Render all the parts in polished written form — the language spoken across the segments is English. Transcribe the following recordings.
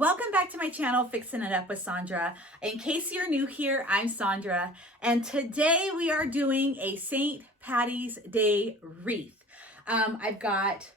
Welcome back to my channel, Fixin' It Up with Sandra. In case you're new here, I'm Sandra, and today we are doing a St. Patty's Day wreath. I've got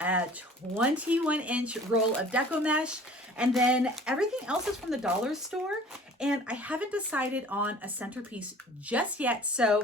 a 21-inch roll of deco mesh, and then everything else is from the dollar store, and I haven't decided on a centerpiece just yet, so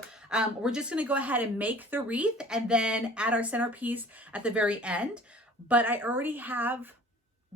we're just gonna go ahead and make the wreath and then add our centerpiece at the very end. But I already have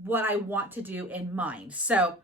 what I want to do in mind. So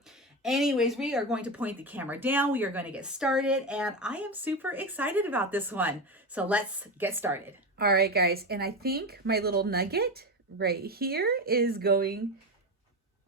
anyways, we are going to point the camera down. We are going to get started, and I am super excited about this one. So let's get started. All right, guys. And I think my little nugget right here is going,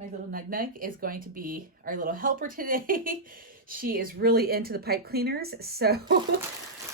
my little nug is going to be our little helper today. She is really into the pipe cleaners, so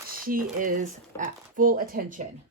she is at full attention.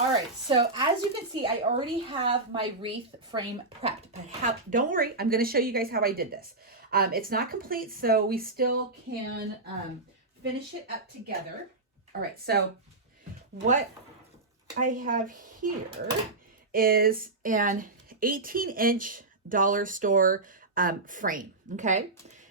All right, so as you can see, I already have my wreath frame prepped, but don't worry, I'm gonna show you guys how I did this. It's not complete, so we still can finish it up together. All right, so what I have here is an 18-inch dollar store frame, okay?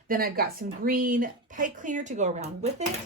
Then I've got some green pipe cleaner to go around with it.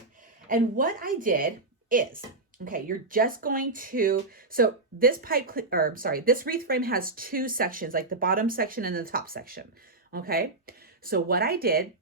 And what I did is, okay, you're just going to, so this this wreath frame has two sections, like the bottom section and the top section, okay? So what I did,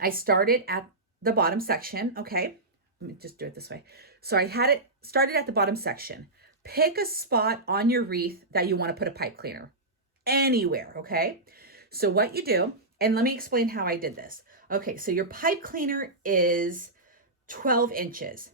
I started at the bottom section, okay? Let me just do it this way. So I had it started at the bottom section. Pick a spot on your wreath that you want to put a pipe cleaner, anywhere, okay? So what you do, and let me explain how I did this. Okay, so your pipe cleaner is 12 inches.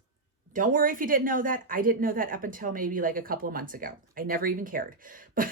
Don't worry if you didn't know that. I didn't know that up until maybe like a couple of months ago. I never even cared, but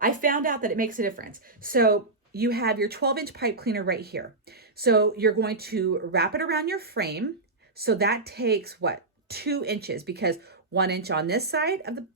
I found out that it makes a difference. So you have your 12-inch pipe cleaner right here. So you're going to wrap it around your frame. So that takes what, 2 inches, because 1 inch on this side of the,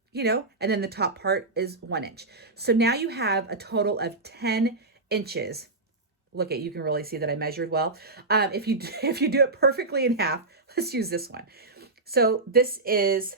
and then the top part is 1 inch. So now you have a total of 10 inches. Look you can really see that I measured well. If you do it perfectly in half, let's use this one. So this is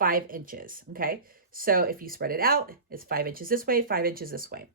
5 inches, okay? So if you spread it out, it's 5 inches this way, 5 inches this way.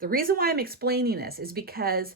The reason why I'm explaining this is because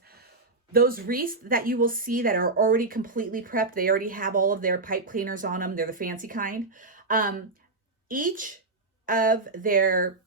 those wreaths that you will see that are already completely prepped, they already have all of their pipe cleaners on them. They're the fancy kind. Each of their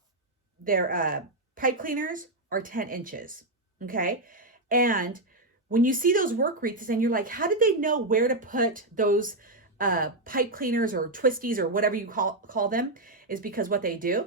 pipe cleaners are 10 inches, okay? And when you see those work wreaths and you're like, how did they know where to put those pipe cleaners or twisties or whatever you call them, is because what they do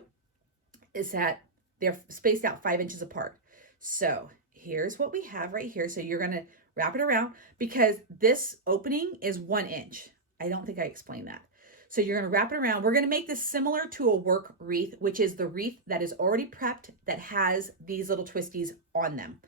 is that they're spaced out 5 inches apart. So here's what we have right here. So you're going to wrap it around, because this opening is 1 inch. I don't think I explained that. So you're going to wrap it around. We're going to make this similar to a work wreath, which is the wreath that is already prepped that has these little twisties on them.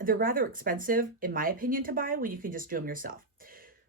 They're rather expensive, in my opinion, to buy when you can just do them yourself.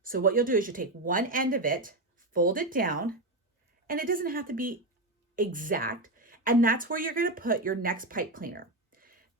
So what you'll do is you take one end of it, fold it down, and it doesn't have to be exact. And that's where you're going to put your next pipe cleaner.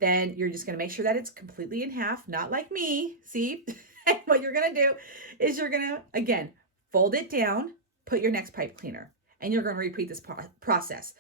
Then you're just going to make sure that it's completely in half, not like me. See? And what you're going to do is you're going to, again, fold it down, put your next pipe cleaner, and you're going to repeat this process.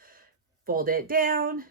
Fold it down,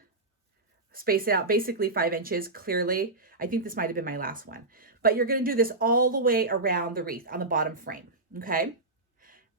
space it out basically 5 inches clearly. I think this might have been my last one, but you're going to do this all the way around the wreath on the bottom frame. Okay.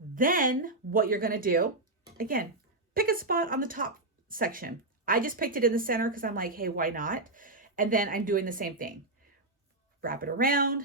Then what you're going to do, again, pick a spot on the top section. I just picked it in the center because I'm like, hey, why not? And then I'm doing the same thing. Wrap it around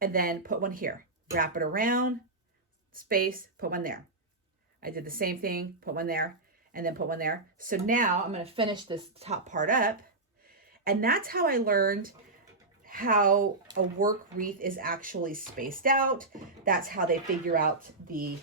and then put one here. Wrap it around, space, put one there. I did the same thing, put one there, and then put one there. So now I'm going to finish this top part up. And that's how I learned how a work wreath is actually spaced out. That's how they figure out the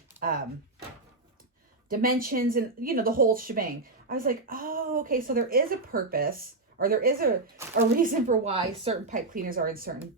dimensions and, the whole shebang. I was like, oh, okay. So there is a purpose, or there is a reason for why certain pipe cleaners are in certain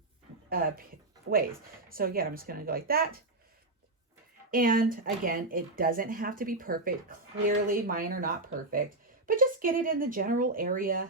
ways. So again, I'm just going to go like that. And again, it doesn't have to be perfect. Clearly mine are not perfect, but just get it in the general area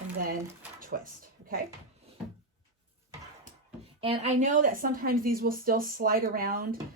and then twist. Okay. And I know that sometimes these will still slide around.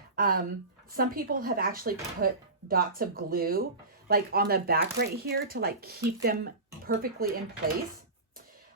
Some people have actually put dots of glue like on the back right here to like keep them perfectly in place.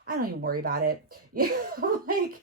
I don't even worry about it. You know, like,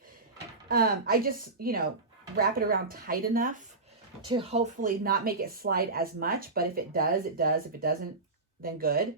I just, you know, wrap it around tight enough to hopefully not make it slide as much. But if it does, it does. If it doesn't, then good.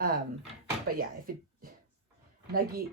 But yeah, if it, Nuggie,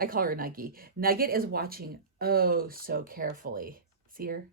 I call her Nuggie. Nugget is watching oh so carefully. See her?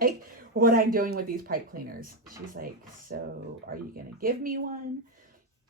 Like what I'm doing with these pipe cleaners. She's like, so are you going to give me one?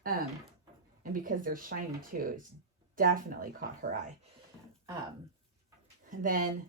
And because they're shiny too, it's definitely caught her eye. And then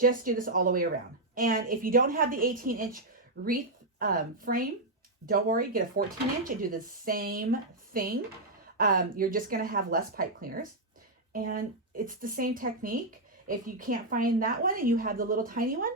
just do this all the way around. And if you don't have the 18-inch wreath frame, don't worry, get a 14-inch and do the same thing. You're just going to have less pipe cleaners. And it's the same technique. If you can't find that one and you have the little tiny one,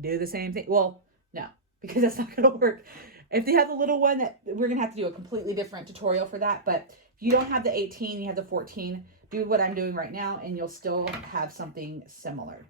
do the same thing. Well, no, because that's not going to work. If they have the little one, that we're going to have to do a completely different tutorial for that. But if you don't have the 18, you have the 14, do what I'm doing right now and you'll still have something similar.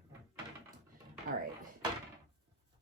All right.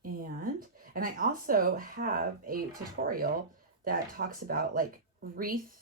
And I also have a tutorial that talks about like wreath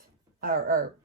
or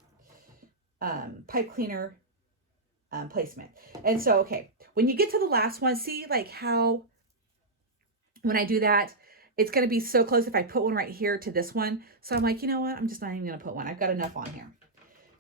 pipe cleaner placement. And so, okay, when you get to the last one, see like how when I do that, it's going to be so close if I put one right here to this one. So I'm like, you know what? I'm just not even going to put one. I've got enough on here.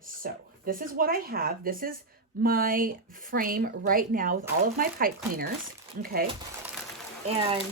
So this is what I have. This is my frame right now with all of my pipe cleaners. Okay. And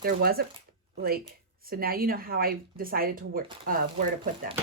there was a, like, so now you know how I decided to where to put them.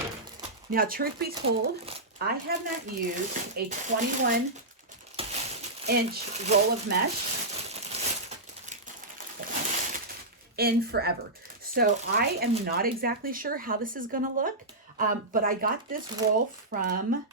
Now, truth be told, I have not used a 21-inch roll of mesh in forever. So I am not exactly sure how this is going to look, but I got this roll from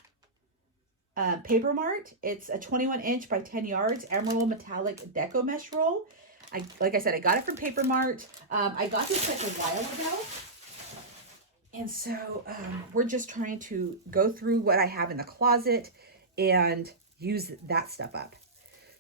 Paper Mart. It's a 21-inch by 10 yards emerald metallic deco mesh roll. Like I said, I got it from Paper Mart. I got this like a while ago. And so we're just trying to go through what I have in the closet and use that stuff up.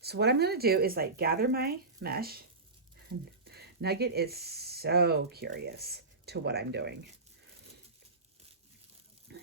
So what I'm going to do is like gather my mesh. Nugget is so curious to what I'm doing.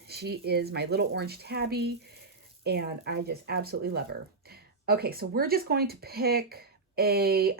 She is my little orange tabby and I just absolutely love her. Okay, so we're just going to pick a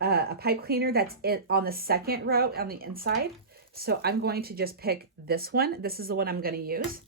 pipe cleaner that's on the second row on the inside. So I'm going to just pick this one. This is the one I'm going to use.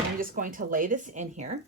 I'm just going to lay this in here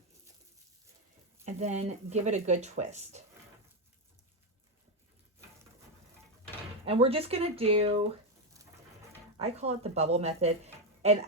and then give it a good twist. And we're just going to do, I call it the bubble method. And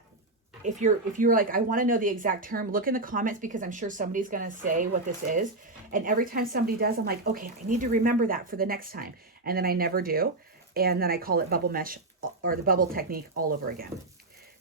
if you're like, I want to know the exact term, look in the comments because I'm sure somebody's going to say what this is. And every time somebody does, I'm like, okay, I need to remember that for the next time. And then I never do. And then I call it bubble mesh or the bubble technique all over again.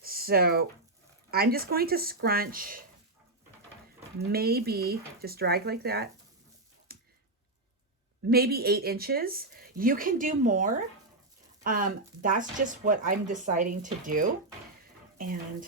So I'm just going to scrunch, maybe just drag like that, maybe 8 inches. You can do more. That's just what I'm deciding to do. And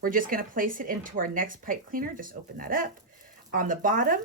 we're just going to place it into our next pipe cleaner. Just open that up on the bottom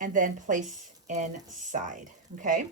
and then place inside. Okay.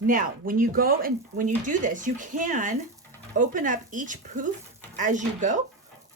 Now, when you go and when you do this, you can open up each poof as you go,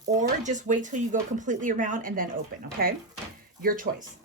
or just wait till you go completely around and then open, okay? Your choice.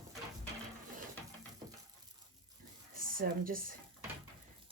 So I'm just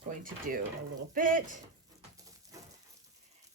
going to do a little bit.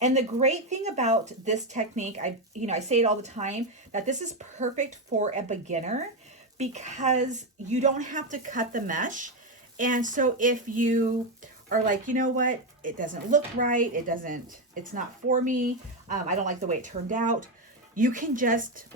And the great thing about this technique, I say it all the time, that this is perfect for a beginner because you don't have to cut the mesh. And so if you are like, you know what, it doesn't look right, it's not for me, I don't like the way it turned out, you can just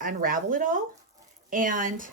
unravel it all and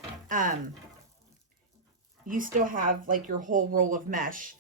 you still have like your whole roll of mesh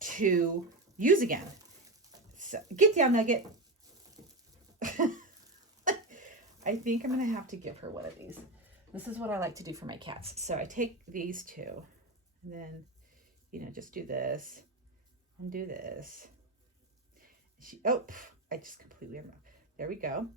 to use again. So get down, Nugget. I think I'm going to have to give her one of these. This is what I like to do for my cats. So I take these two. And then, just do this and do this. I just completely unwrapped. There we go.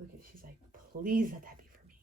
Look at, she's like, please let that be for me.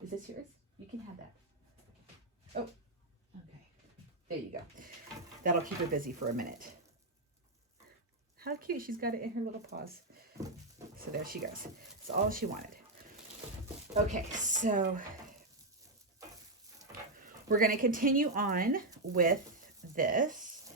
Is this yours? You can have that. Oh, that'll keep her busy for a minute. How cute. She's got it in her little paws. So there she goes. That's all she wanted. Okay, so we're going to continue on with this,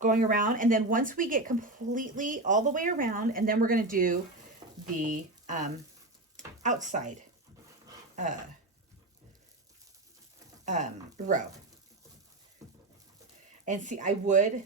going around. And then once we get completely all the way around, and then we're going to do the outside row. And see, I would,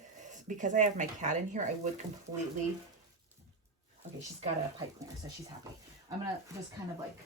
because I have my cat in here, I would completely, okay, she's got a pipe cleaner, so she's happy. I'm going to just kind of like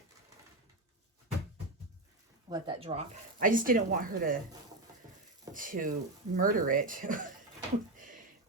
let that drop. I just didn't want her to murder it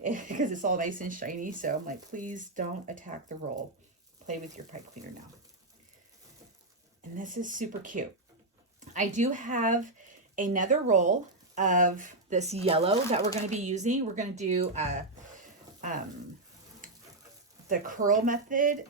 because it's all nice and shiny. So I'm like, please don't attack the roll. Play with your pipe cleaner now. And this is super cute. I do have another roll of this yellow that we're going to be using. We're going to do the curl method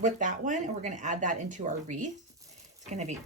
with that one, and we're going to add that into our wreath. It's going to be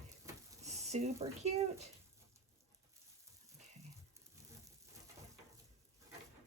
super cute.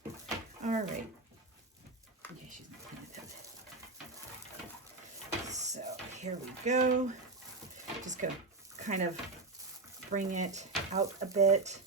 Okay. All right. Okay, she's not playing with it. So here we go. Just gonna kind of bring it out a bit.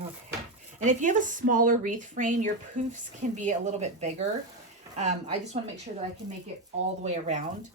Okay. And if you have a smaller wreath frame, your poofs can be a little bit bigger. I just want to make sure that I can make it all the way around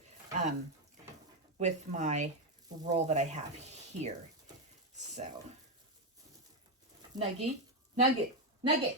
with my roll that I have here. So, nugget, nugget, nugget.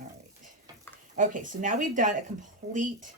All right. Okay, so now we've done a complete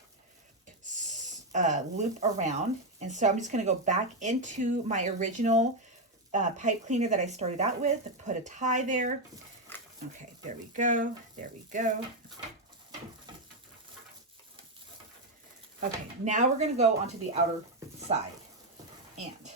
loop around. And so I'm just going to go back into my original pipe cleaner that I started out with, put a tie there. Okay, there we go. There we go. Okay, now we're going to go onto the outer side. And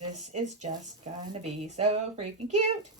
this is just going to be so freaking cute.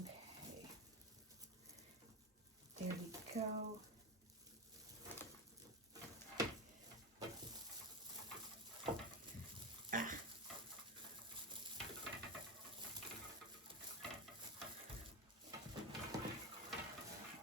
Okay. There we go.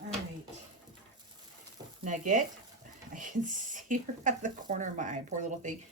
All right. Nugget. I can see her at the corner of my eye. Poor little thing.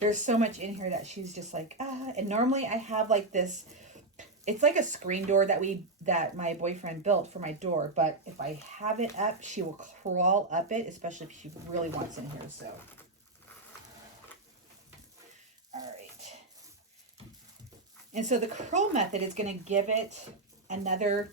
There's so much in here that she's just like, ah. And normally I have like this, it's like a screen door that my boyfriend built for my door. But if I have it up, she will crawl up it, especially if she really wants in here. So, all right. And so the curl method is going to give it another,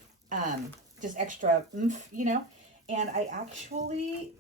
just extra oomph, you know. And I actually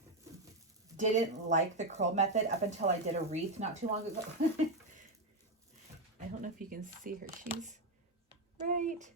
didn't like the curl method up until I did a wreath not too long ago. I don't know if you can see her. She's right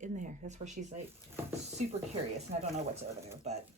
in there. That's where she's like super curious, and I don't know what's over there, but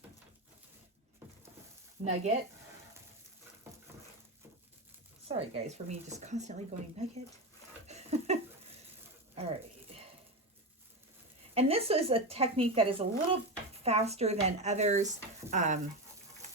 Nugget. Sorry guys for me just constantly going Nugget. All right. And this is a technique that is a little faster than others.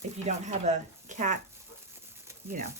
If you don't have a cat, you know,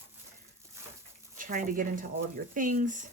trying to get into all of your things.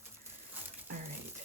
All right.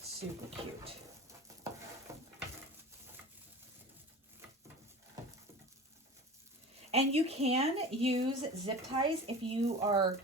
Super cute. And you can use zip ties if you are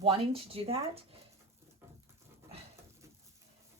wanting to do that.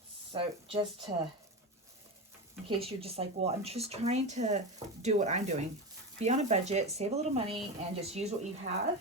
So just in case you're just like, well, I'm just trying to do what I'm doing. Be on a budget, save a little money, and just use what you have.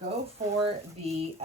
Go for the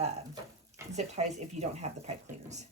zip ties if you don't have the pipe cleaners.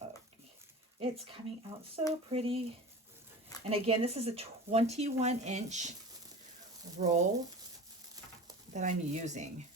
Okay. It's coming out so pretty. And again, this is a 21-inch roll that I'm using.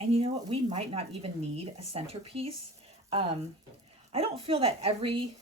And you know what? We might not even need a centerpiece. I don't feel that every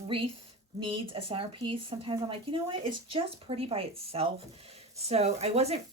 wreath needs a centerpiece. Sometimes I'm like, you know what? It's just pretty by itself. So I wasn't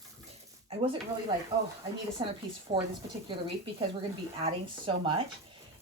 I wasn't really like, oh, I need a centerpiece for this particular wreath because we're going to be adding so much.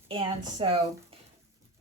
And so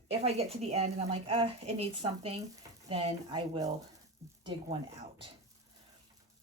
if I get to the end and I'm like, it needs something, then I will dig one out.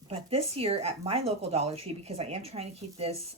But this year at my local Dollar Tree, because I am trying to keep this,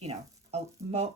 you know,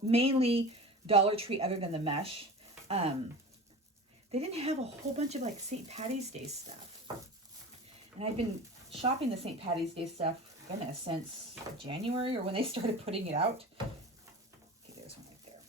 mainly Dollar Tree other than the mesh, they didn't have a whole bunch of like St. Patty's Day stuff. And I've been shopping the St. Patty's Day stuff, goodness, since January or when they started putting it out. Okay, there's one right there.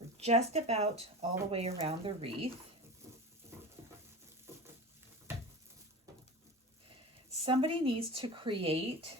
We're just about all the way around the wreath. Somebody needs to create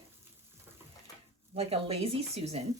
like a lazy Susan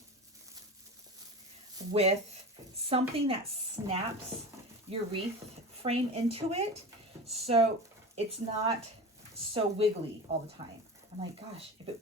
with something that snaps your wreath frame into it so it's not so wiggly all the time. I'm like, gosh, if it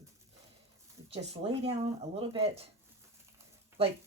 would just lay down a little bit, like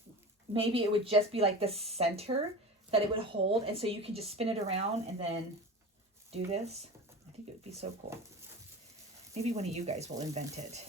maybe it would just be like the center that it would hold, and so you can just spin it around and then do this. I think it would be so cool. Maybe one of you guys will invent it.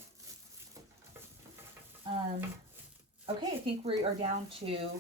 Okay, I think we are down to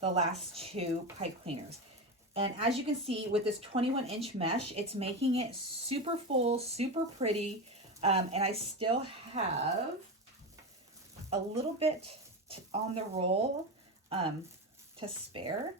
the last two pipe cleaners. And as you can see with this 21-inch mesh, it's making it super full, super pretty. And I still have a little bit on the roll to spare.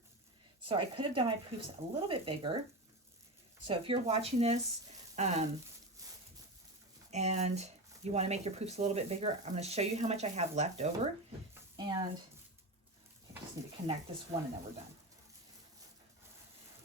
So I could have done my proofs a little bit bigger. So if you're watching this, and you want to make your proofs a little bit bigger, I'm going to show you how much I have left over. And I just need to connect this one and then we're done.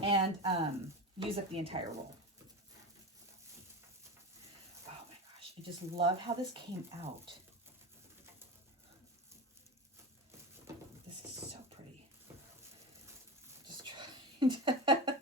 And use up the entire roll. Oh my gosh, I just love how this came out. This is so pretty. Just trying to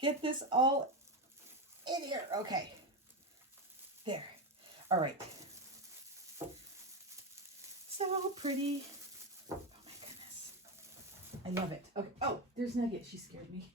get this all in here. Okay. There. All right. So pretty. Oh my goodness. I love it. Okay. Oh, there's Nugget. She scared me.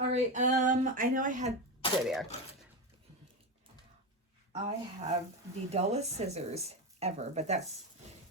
All right. I know I had, there. I have the dullest scissors ever, but that's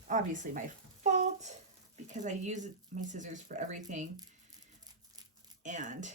obviously my fault because I use my scissors for everything. And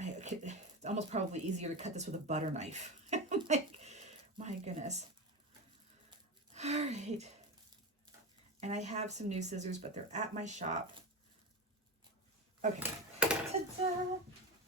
it's almost probably easier to cut this with a butter knife. Like, my goodness. All right. And I have some new scissors, but they're at my shop. Okay. Ta-da! All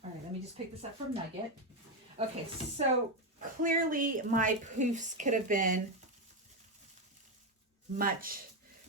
right, let me just pick this up from Nugget. Okay, so clearly my poofs could have been much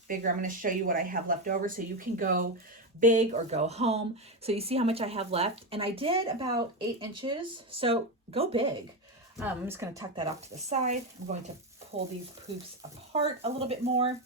bigger. I'm going to show you what I have left over so you can go big or go home. So you see how much I have left, and I did about 8 inches, so go big. I'm just going to tuck that off to the side. I'm going to pull these poofs apart a little bit more.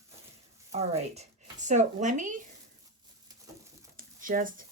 All right, so let me just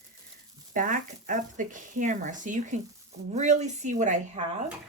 back up the camera so you can really see what I have.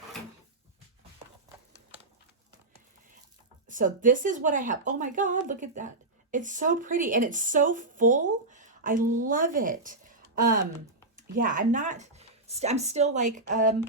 So this is what I have. Oh my God, look at that. It's so pretty and it's so full. I love it. Yeah, I'm still like, I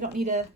don't need a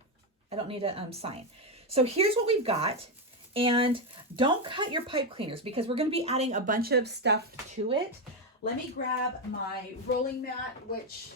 sign. So here's what we've got. And don't cut your pipe cleaners because we're going to be adding a bunch of stuff to it. Let me grab my rolling mat, which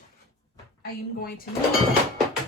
I am going to make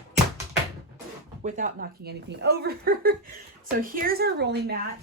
without knocking anything over. So here's our rolling mat.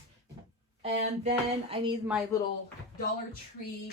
And then I need my little Dollar Tree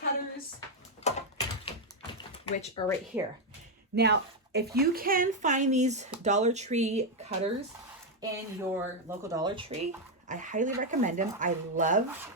cutters, which are right here. Now, if you can find these Dollar Tree cutters in your local Dollar Tree, I highly recommend them. I love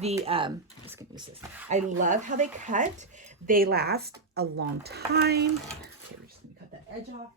the, I'm just gonna use this. I love how they cut. They last a long time. Okay, we're just gonna cut that edge off.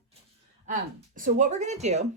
So what we're gonna do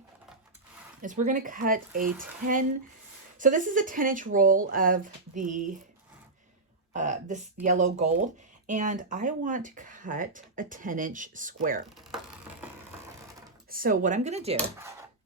is we're gonna cut a 10, so this is a 10-inch roll of the, this yellow gold, and I want to cut a 10-inch square. So what I'm gonna do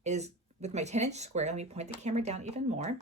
is with my 10-inch square, let me point the camera down even more.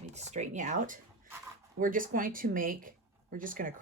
Let me straighten you out. We're just going to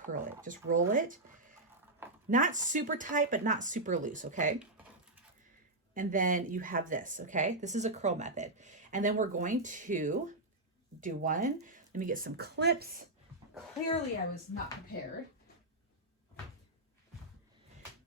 curl it. Just roll it. Not super tight, but not super loose, okay? And then you have this, okay? This is a curl method. And then we're going to do one. Let me get some clips. Clearly I was not prepared.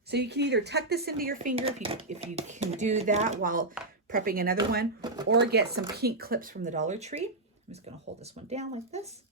So you can either tuck this into your finger if you can do that while prepping another one, or get some pink clips from the Dollar Tree. I'm just gonna hold this one down like this.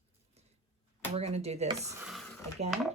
And we're gonna do this again.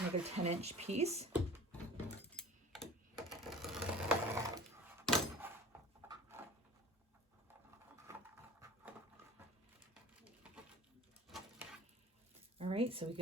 Another 10-inch piece. All right, so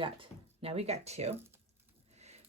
now we got two.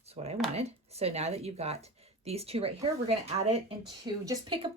That's what I wanted. So now that you've got these two right here, we're gonna add it into, just pick a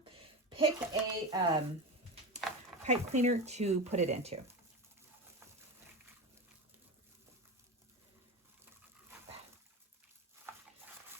pipe cleaner to put it into.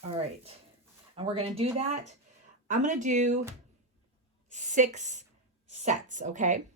All right, and we're gonna do that. I'm gonna do 6 sets, okay?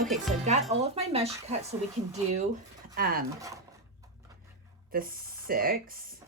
Okay, so I've got all of my mesh cut, so we can do the 6.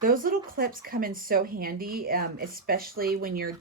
Those little clips come in so handy, especially when you're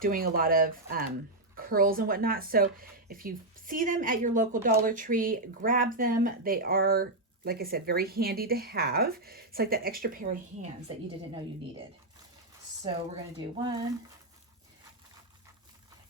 doing a lot of curls and whatnot. So if you see them at your local Dollar Tree, grab them. They are, like I said, very handy to have. It's like that extra pair of hands that you didn't know you needed. So we're gonna do one.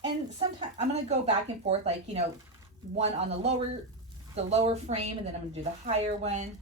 And sometimes I'm gonna go back and forth, like, you know, one on the lower frame, and then I'm gonna do the higher one.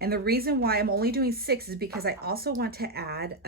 And the reason why I'm only doing 6 is because I also want to add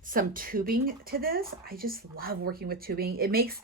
some tubing to this. I just love working with tubing. It makes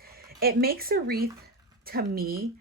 a wreath, to me,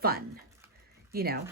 fun, you know.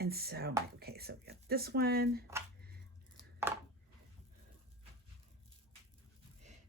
And so, okay, so we got this one.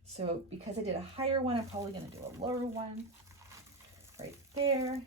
So because I did a higher one, I'm probably gonna do a lower one right there.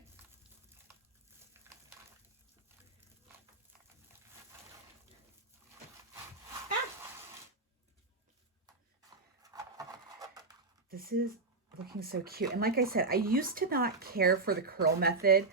This is looking so cute. And like I said, I used to not care for the curl method.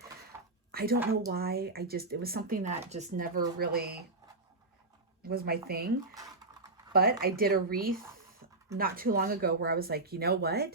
I don't know why. It was something that just never really was my thing. But I did a wreath not too long ago where I was like, you know what?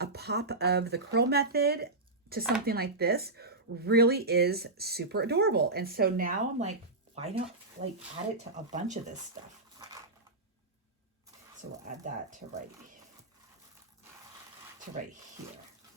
A pop of the curl method to something like this really is super adorable. And so now I'm like, why not like add it to a bunch of this stuff? So we'll add that to right here,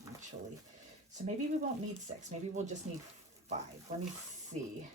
actually. So maybe we won't need 6. Maybe we'll just need 5. Let me see.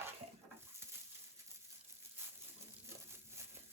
Okay.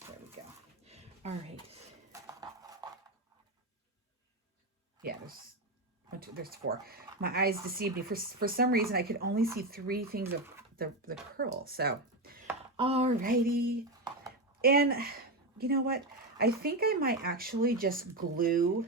There we go. All right. Yeah, there's 4. My eyes deceived me. For some reason, I could only see 3 things of the curl. So, all righty. And you know what? I think I might actually just glue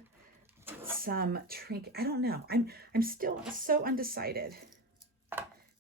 some trinket. I don't know. I'm still so undecided.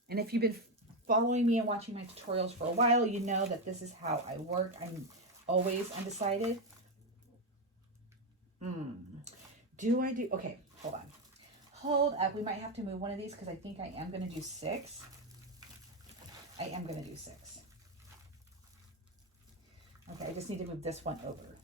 And if you've been following me and watching my tutorials for a while, you know that this is how I work. I'm always undecided. Okay, hold on. Hold up. We might have to move one of these because I think I am going to do 6. I am going to do 6. Okay, I just need to move this one over.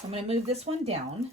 So I'm going to move this one down,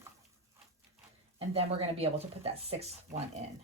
and then we're going to be able to put that 6th one in.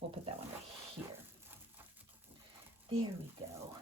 We'll put that one right here. There we go.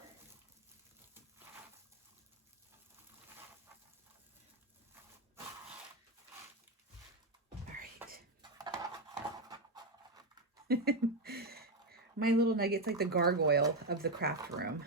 All right. My little nugget's like the gargoyle of the craft room.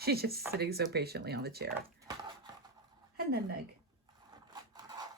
She's just sitting so patiently on the chair. Hi, Nug.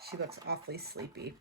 She looks awfully sleepy.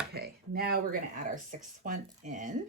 Okay, now we're going to add our 6th one in.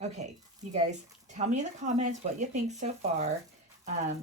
Okay, you guys, tell me in the comments what you think so far,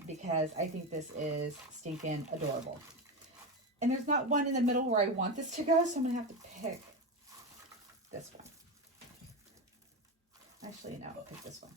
because I think this is stinking adorable. And there's not one in the middle where I want this to go, so I'm going to have to pick this one. Actually, no, I'll pick this one.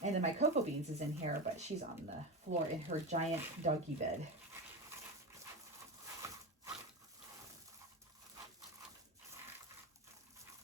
And then my Cocoa Beans is in here, but she's on the floor in her giant doggy bed.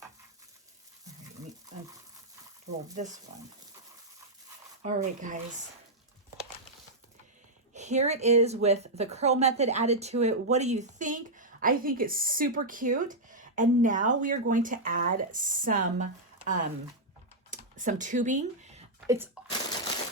All right, let me roll this one. All right, guys. Here it is with the curl method added to it. What do you think? I think it's super cute. And now we are going to add some tubing. It's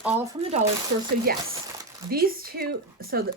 all from the dollar store. So yes, these two, so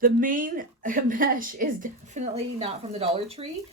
the main mesh is definitely not from the Dollar Tree.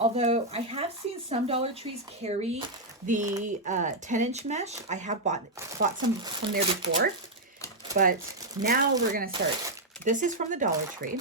Although I have seen some Dollar Trees carry the 10-inch mesh. I have bought some from there before. But now we're going to start. This is from the Dollar Tree.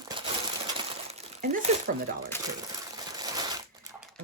And this is from the Dollar Tree.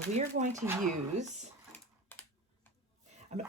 We are going to use,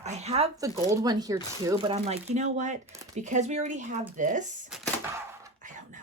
I have the gold one here too, but I'm like, you know what? Because we already have this, I don't know.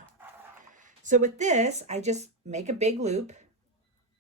So with this, I just make a big loop.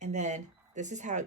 And then this is how,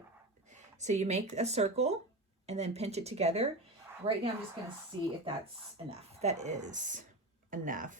so you make a circle and then pinch it together. Right now, I'm just going to see if that's enough. That is enough.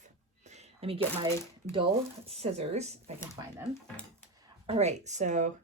Let me get my dull scissors if I can find them. All right, so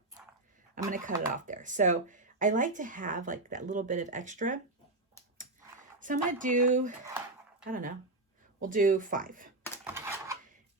I'm going to cut it off there. So I like to have like that little bit of extra. So I'm going to do, I don't know, we'll do 5.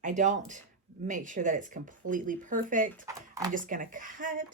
I don't make sure that it's completely perfect. I'm just going to cut.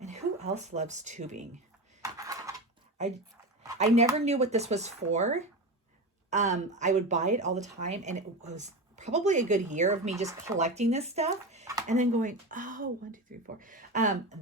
And who else loves tubing? I never knew what this was for. I would buy it all the time, and it was probably a good year of me just collecting this stuff and then going, oh, 1, 2, 3, 4.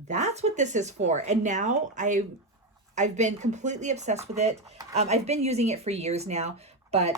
That's what this is for. And now I've been completely obsessed with it. I've been using it for years now, but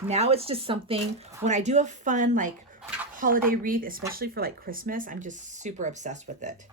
now it's just something when I do a fun like holiday wreath, especially for like Christmas, I'm just super obsessed with it.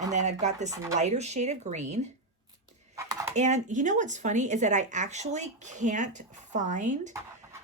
And then I've got this lighter shade of green. And you know what's funny is that I actually can't find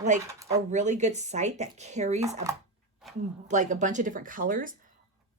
like a really good site that carries a bunch of different colors,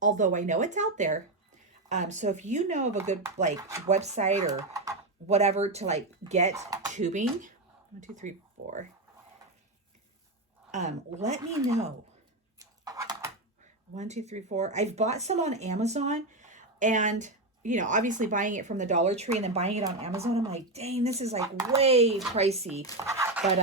although I know it's out there. So if you know of a good like website or whatever to like get tubing, 1, 2, 3, 4, let me know. 1, 2, 3, 4. I've bought some on Amazon, and you know, obviously buying it from the Dollar Tree and then buying it on Amazon, I'm like, dang, this is like way pricey. But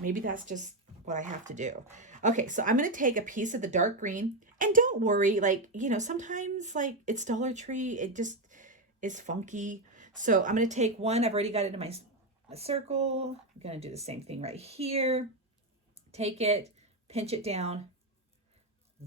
maybe that's just what I have to do. Okay, so I'm going to take a piece of the dark green, and don't worry, like, you know, sometimes like it's Dollar Tree, it just is funky. So I'm going to take one, I've already got it in my circle. I'm going to do the same thing right here. Take it, pinch it down.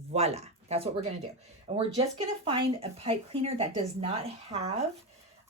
Voila. That's what we're going to do. And we're just going to find a pipe cleaner that does not have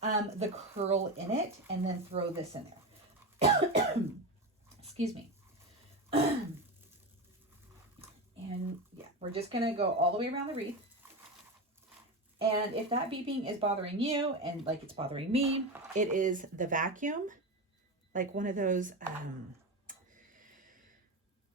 the curl in it, and then throw this in there. Excuse me. And yeah, we're just going to go all the way around the wreath. And if that beeping is bothering you and like it's bothering me, it is the vacuum. Like one of those,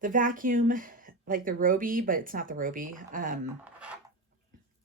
the vacuum, like the Roby, but it's not the Roby. And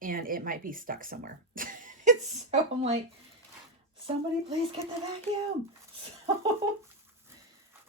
it might be stuck somewhere. So I'm like, somebody please get the vacuum. So,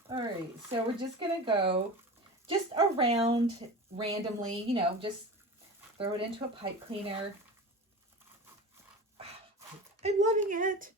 all right, so we're just gonna go just around randomly, you know, just throw it into a pipe cleaner. I'm loving it.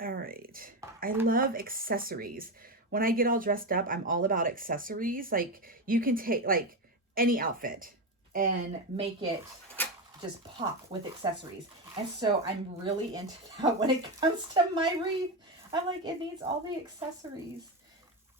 All right, I love accessories. When I get all dressed up, I'm all about accessories. Like you can take like any outfit and make it just pop with accessories. And so I'm really into that when it comes to my wreath. I'm like, it needs all the accessories.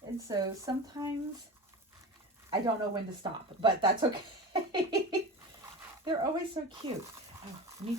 And so sometimes I don't know when to stop, but that's okay. They're always so cute. Oh, okay,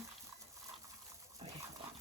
hold on.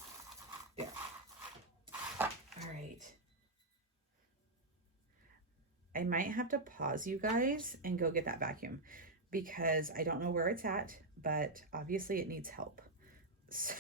There. All right. I might have to pause you guys and go get that vacuum because I don't know where it's at, but obviously it needs help. So,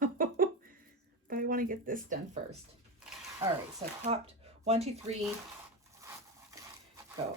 but I want to get this done first. All right, so popped 1, 2, 3, go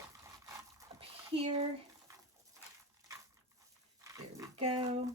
up here. There we go.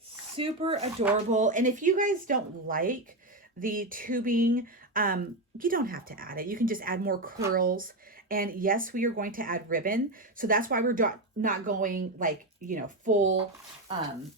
Super adorable. And if you guys don't like the tubing, you don't have to add it. You can just add more curls. And yes, we are going to add ribbon. So that's why we're not going like, you know, full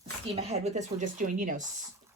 scheme ahead with this. We're just doing, you know,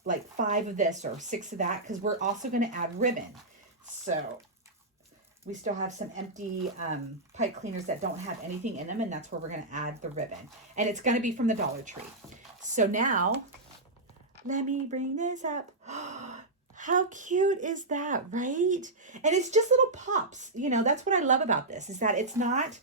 like 5 of this or 6 of that, because we're also going to add ribbon. So we still have some empty pipe cleaners that don't have anything in them, and that's where we're going to add the ribbon. And it's going to be from the Dollar Tree. So now, let me bring this up. How cute is that, right? And it's just little pops. You know, that's what I love about this, is that it's not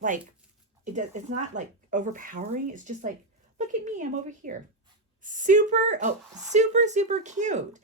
like, it's not like overpowering. It's just like, look at me, I'm over here. Super, oh, super, super cute.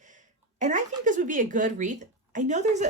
And I think this would be a good wreath. I know this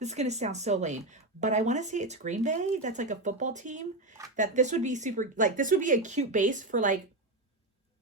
is going to sound so lame, but I want to say it's Green Bay. That's like a football team. That this would be super, like this would be a cute base for like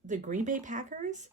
the Green Bay Packers.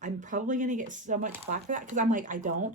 I'm probably going to get so much flack for that, because I'm like, I don't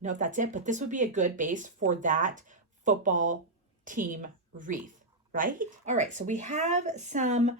know if that's it, but this would be a good base for that football team wreath, right? All right, so we have some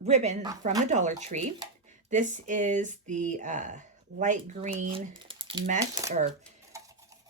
ribbon from the Dollar Tree. This is the light green mesh, or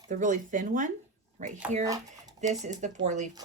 the really thin one right here. This is the 4-leaf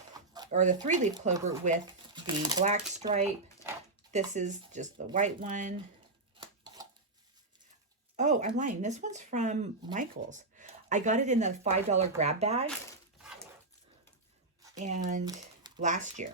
or the 3-leaf clover with the black stripe. This is just the white one. Oh, I'm lying. This one's from Michael's. I got it in the $5 grab bag and last year.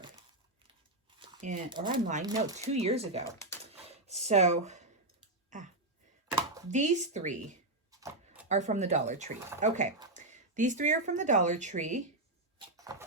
Or I'm lying. No, 2 years ago. So these 3 are from the Dollar Tree. Okay. These 3 are from the Dollar Tree.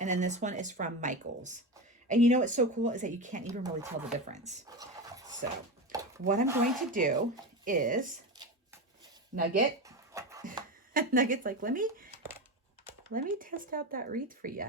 And then this one is from Michael's. And you know what's so cool is that you can't even really tell the difference. So what I'm going to do is Nugget. Nugget's like, let me test out that wreath for you.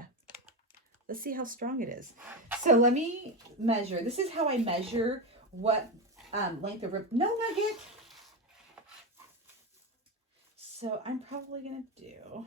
Let's see how strong it is. So let me measure. This is how I measure what length of ribbon. No, Nugget. So I'm probably going to do,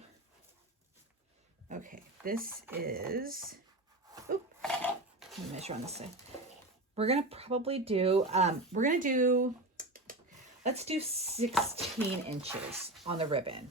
okay, this is, oop, let me measure on this side. We're going to probably do, let's do 16 inches on the ribbon.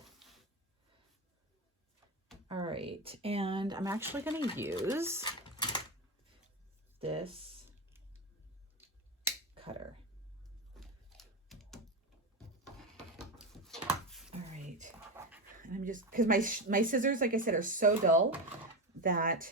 All right, and I'm actually going to use this cutter. All right, and I'm just, because my scissors, like I said, are so dull that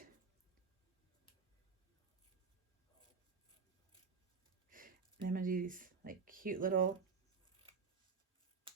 I'm going to do these like cute little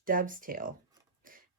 dove's tail.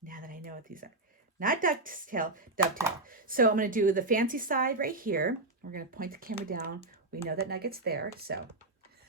Now that I know what these are. Not duck's tail, dovetail. So I'm going to do the fancy side right here. We're going to point the camera down. We know that Nugget's there, so.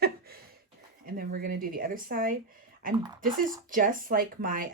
And then we're going to do the other side. This is just like my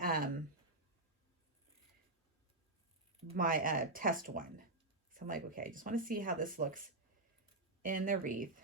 test one. So I'm like, okay, I just want to see how this looks in the wreath.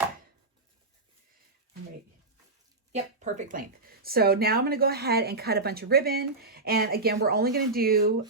All right. Yep, perfect length. So now I'm going to go ahead and cut a bunch of ribbon. And again, we're only going to do,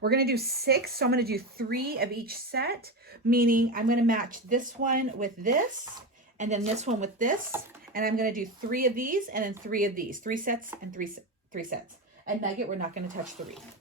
we're going to do 6. So I'm going to do 3 of each set, meaning I'm going to match this one with this, and then this one with this. And I'm going to do 3 of these and then 3 of these, 3 sets and 3 sets. And Nugget, we're not going to touch the wreath.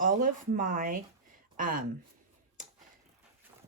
All of my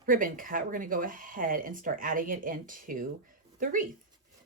ribbon cut, we're going to go ahead and start adding it into the wreath.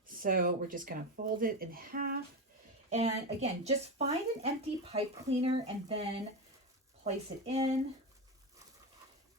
So we're just going to fold it in half. And again, just find an empty pipe cleaner and then place it in.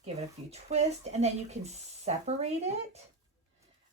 Give it a few twists, and then you can separate it.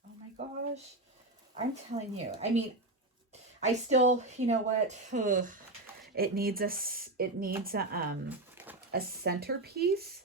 Oh my gosh. I'm telling you. I mean, I still, you know what? Ugh, it needs a centerpiece,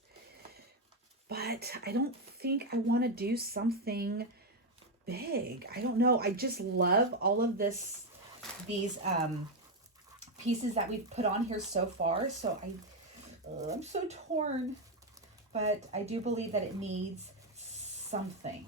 but I don't think I want to do something big. I don't know. I just love all of these pieces that we've put on here so far. So I'm so torn, but I do believe that it needs something.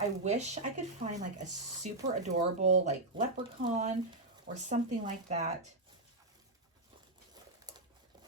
I wish I could find like a super adorable like leprechaun or something like that.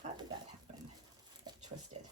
How did that happen? Got twisted.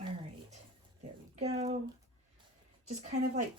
All right, there we go. Just kind of like,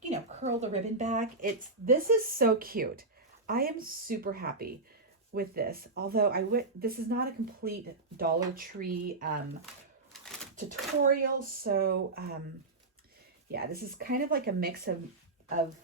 you know, curl the ribbon back. This is so cute. I am super happy with this. Although this is not a complete Dollar Tree tutorial, so yeah, this is kind of like a mix of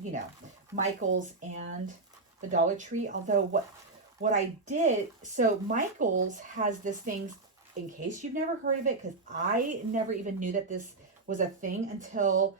you know, Michael's and the Dollar Tree. Although what I did, so Michael's has this thing, in case you've never heard of it, because I never even knew that this was a thing until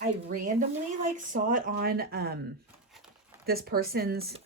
I randomly like saw it on this person's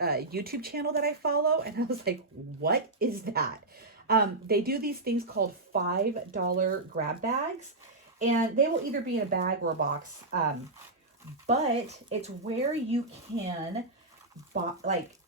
YouTube channel that I follow, and I was like, what is that? They do these things called $5 grab bags, and they will either be in a bag or a box, but it's where you can buy, like,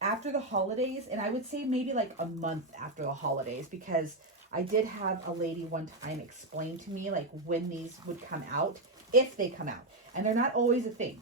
after the holidays, and I would say maybe like a month after the holidays, because I did have a lady one time explain to me like when these would come out, if they come out, and they're not always a thing.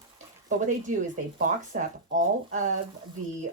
But what they do is they box up all of the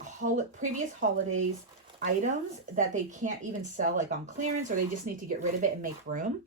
previous holidays items that they can't even sell like on clearance, or they just need to get rid of it and make room.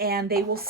And they will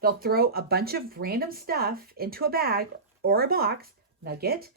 they'll throw a bunch of random stuff into a bag or a box, nugget,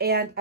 and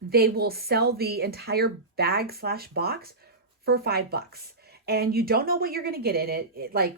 they will sell the entire bag / box for $5. And you don't know what you're going to get in it. Like,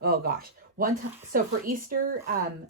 oh gosh. One time, so for Easter,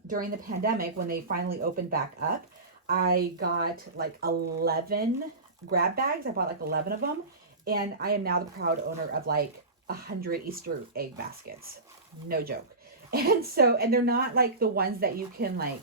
during the pandemic, when they finally opened back up, I got like 11 grab bags. I bought like 11 of them. And I am now the proud owner of like 100 Easter egg baskets. No joke. And they're not like the ones that you can like,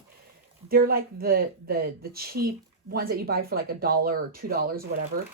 they're like the cheap ones that you buy for like $1 or $2 or whatever.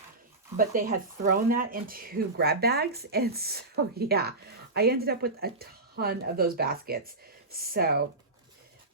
But they had thrown that into grab bags. And so, yeah, I ended up with a ton of those baskets. So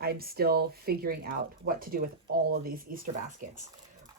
I'm still figuring out what to do with all of these Easter baskets.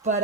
But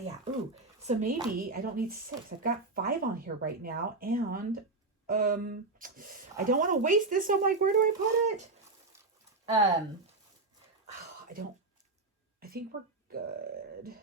yeah, ooh, so maybe I don't need 6. I've got 5 on here right now, and I don't want to waste this, so I'm like, where do I put it? I think we're good.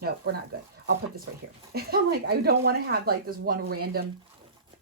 No, we're not good. I'll put this right here. I'm like, I don't want to have like this one random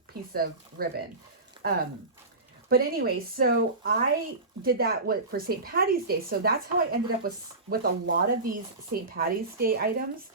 piece of ribbon. But anyway, so I did that for St. Patty's Day. So that's how I ended up with a lot of these St. Patty's Day items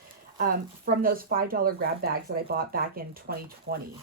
from those $5 grab bags that I bought back in 2020.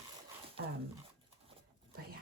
But yeah.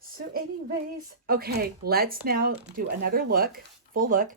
So anyways, okay, let's now do another look, full look.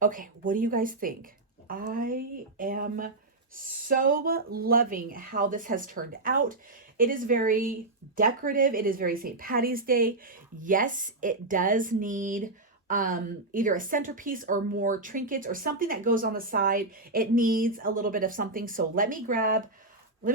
Okay, what do you guys think? I am so loving how this has turned out. It is very decorative. It is very St. Patty's Day. Yes, it does need either a centerpiece or more trinkets or something that goes on the side. It needs a little bit of something. So let me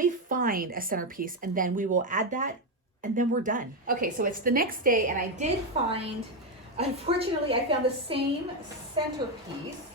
find a centerpiece, and then we will add that, and then we're done. Okay, so it's the next day, and I did find, unfortunately, I found the same centerpiece.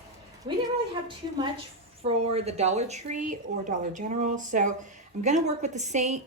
We didn't really have too much for the Dollar Tree or Dollar General, so I'm going to work with the same.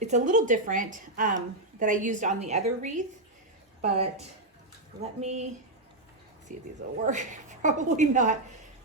It's a little different that I used on the other wreath, but let me see if these will work. Probably not.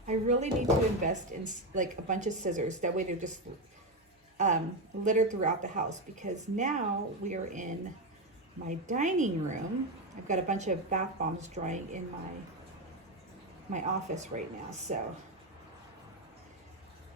I really need to invest in like a bunch of scissors. That way they're just littered throughout the house, because now we are in my dining room. I've got a bunch of bath bombs drying in my office right now, so.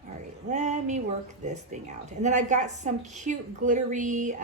All right, let me work this thing out. And then I've got some cute glittery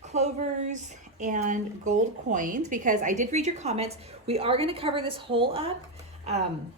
clovers and gold coins, because I did read your comments. We are going to cover this hole up. And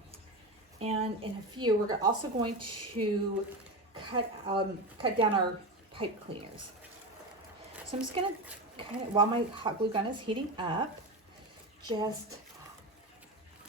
in a few, we're also going to cut down our pipe cleaners. So I'm just gonna kind of, while my hot glue gun is heating up, just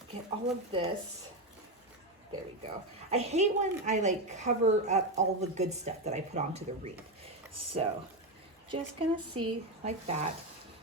get all of this. There we go. I hate when I like cover up all the good stuff that I put onto the wreath. So just gonna see like that.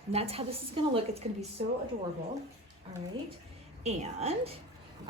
And that's how this is gonna look. It's gonna be so adorable. All right. And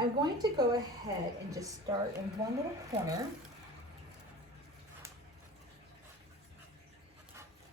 I'm going to go ahead and just start in one little corner.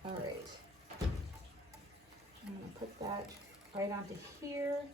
All right. I'm gonna put that right onto here.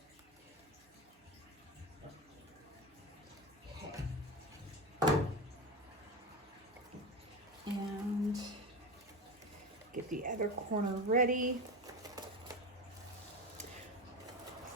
And get the other corner ready.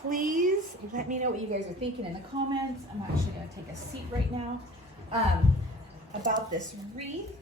Please let me know what you guys are thinking in the comments. I'm actually going to take a seat right now about this wreath.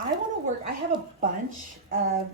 I want to work, I have a bunch of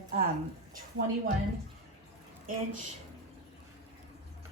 21-inch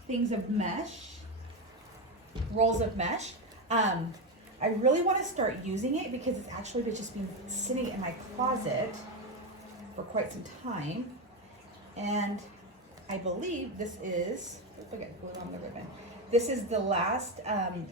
things of mesh, rolls of mesh. I really want to start using it because it's actually just been sitting in my closet for quite some time. And I believe this is, I got glue on the ribbon. This is the last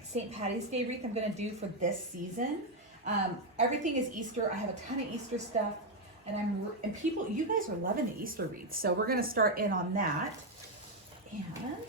St. Patty's Day wreath I'm going to do for this season. Everything is Easter. I have a ton of Easter stuff. And people, you guys are loving the Easter wreaths. So we're going to start in on that. And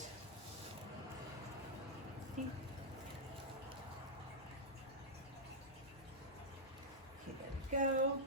go.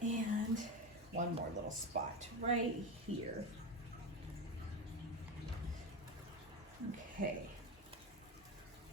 And one more little spot right here. Okay.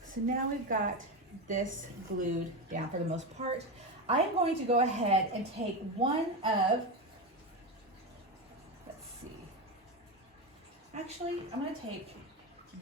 So now we've got this glued down for the most part. I am going to go ahead and take one of, let's see. Actually, I'm going to take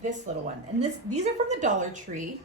this little one. And these are from the Dollar Tree.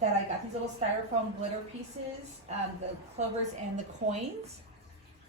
That I got these little styrofoam glitter pieces, the clovers and the coins.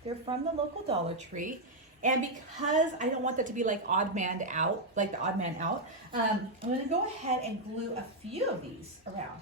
They're from the local Dollar Tree. And because I don't want that to be like odd man out, like the odd man out, I'm gonna go ahead and glue a few of these around.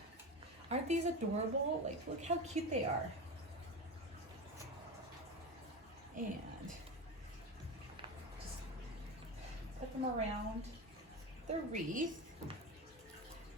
Aren't these adorable? Like, look how cute they are. And just put them around the wreath,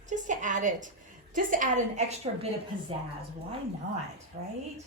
just to add it. Just to add an extra bit of pizzazz. Why not, right?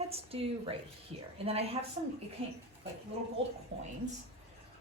Let's do right here. And then I have some like little gold coins,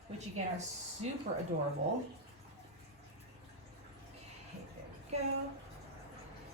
which again are super adorable. Okay, there we go.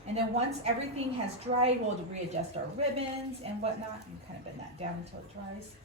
And then once everything has dried, we'll readjust our ribbons and whatnot. And kind of bend that down until it dries.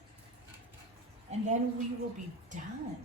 And then we will be done.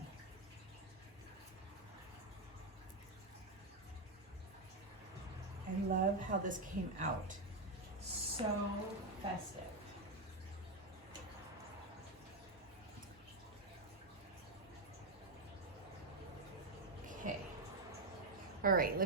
I love how this came out. So festive. Okay. All right,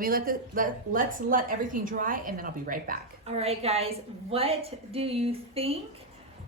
let's let everything dry and then I'll be right back. All right, guys, what do you think?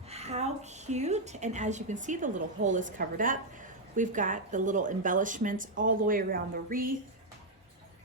How cute. And as you can see, the little hole is covered up. We've got the little embellishments all the way around the wreath.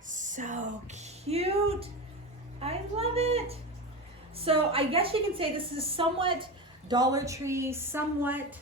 So cute. I love it. So I guess you can say this is somewhat Dollar Tree, somewhat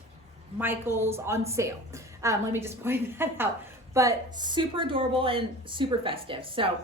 Michael's on sale. Let me just point that out. But super adorable and super festive. So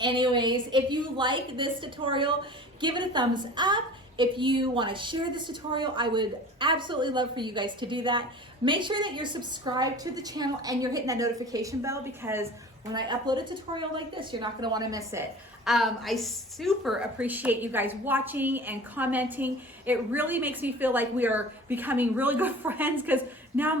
anyways, if you like this tutorial, give it a thumbs up. If you want to share this tutorial, I would absolutely love for you guys to do that. Make sure that you're subscribed to the channel and you're hitting that notification bell, because when I upload a tutorial like this, you're not going to want to miss it. I super appreciate you guys watching and commenting. It really makes me feel like we are becoming really good friends, because now I'm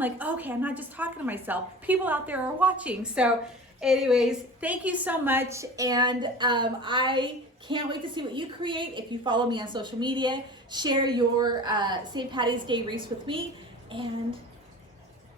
like, okay, I'm not just talking to myself. People out there are watching. So anyways, thank you so much. And I can't wait to see what you create. If you follow me on social media, share your St. Patty's Day wreaths with me, and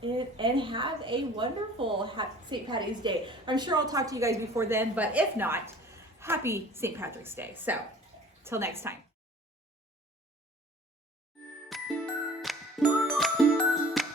have a wonderful St. Patty's Day. I'm sure I'll talk to you guys before then, but if not, happy St. Patrick's Day. So, till next time.